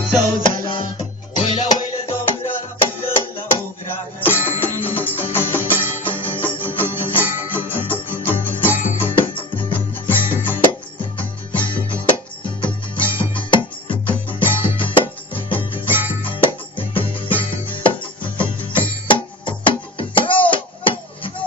उत्सव झाला वैला वैला डोंगराला फुलला ओगराला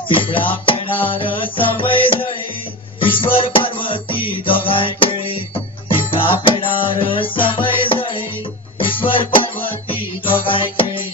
पिपळा पेडार समय झळे ईश्वर पार्वती दोघाय खेळे पिपळा पेडार समय झळे ईश्वर पार्वती दोघाय खेळे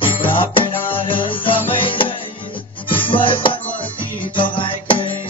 पिपळा पेडार समय झळे ईश्वर पार्वती दोघाय खेळे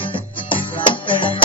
पिपळा पेडार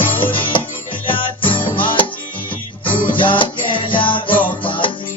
गौरी विणल्या सुमाची पूजा केल्या गोपाची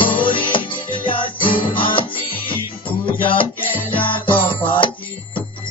गौरी विणल्या सुमाची पूजा केल्या गोपाची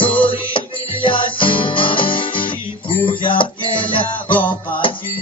गौरी विणल्या सुमाची पूजा केल्या गोपाची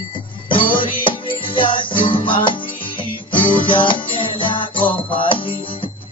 गौरी विणल्या सुमाची पूजा केल्या गोपाची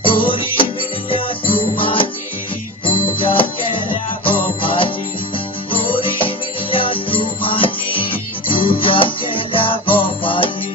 गौरी विणल्या सुमाची पूजा केल्या गोपाची गौरी विणल्या सुमाची पूजा केल्या गोपाची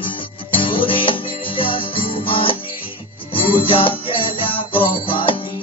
गौरी विणल्या सुमाची पूजा केल्या गोपाची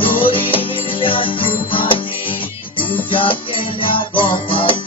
गौरी विणल्या सुमाची पूजा केल्या गोपाची